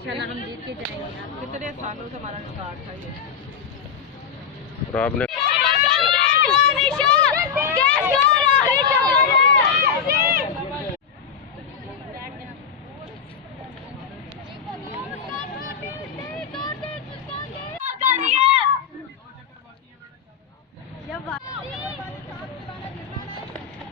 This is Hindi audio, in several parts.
इंशाल्लाह हम जीत के जाएंगे। कितने सालों से हमारा स्टार्ट था ये। और आपने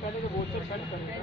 पहले तो वोटर कट करना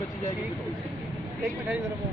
बची जाएगी। एक मिठाई जरा वो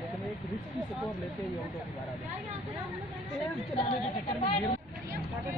लेकिन एक रिस्की स्कोर लेते ही हम बाहर आ जाए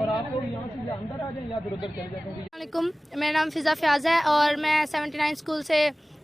और आप लोग यहाँ से या अंदर आ जाएं या उधर चले जाएं। अस्सलामुअलैकुम, मेरा नाम फ़िज़ा फ़याज़ है और मैं 79 स्कूल से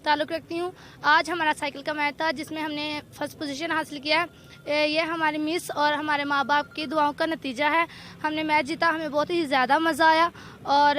ताल्लुक़ रखती हूँ। आज हमारा साइकिल का मैच था जिसमें हमने फर्स्ट पोजीशन हासिल किया है। ये हमारी मिस और हमारे माँ बाप की दुआओं का नतीजा है। हमने मैच जीता, हमें बहुत ही ज़्यादा मज़ा आया और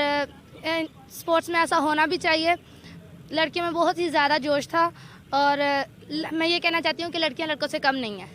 स्पोर्ट्स में ऐसा होना भी चाहिए। लड़कियों में बहुत ही ज़्यादा जोश था और मैं ये कहना चाहती हूँ कि लड़कियाँ लड़कों से कम नहीं हैं।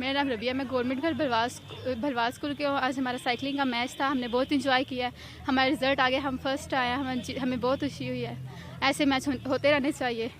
मेरा नाम रबिया, मैं गवर्नमेंट घर भरवास स्कूल के हूँ। आज हमारा साइकिलिंग का मैच था, हमने बहुत इंजॉय किया। हमारा रिज़ल्ट आ गया, हम फर्स्ट आए, हमें बहुत खुशी हुई है। ऐसे मैच होते रहने चाहिए।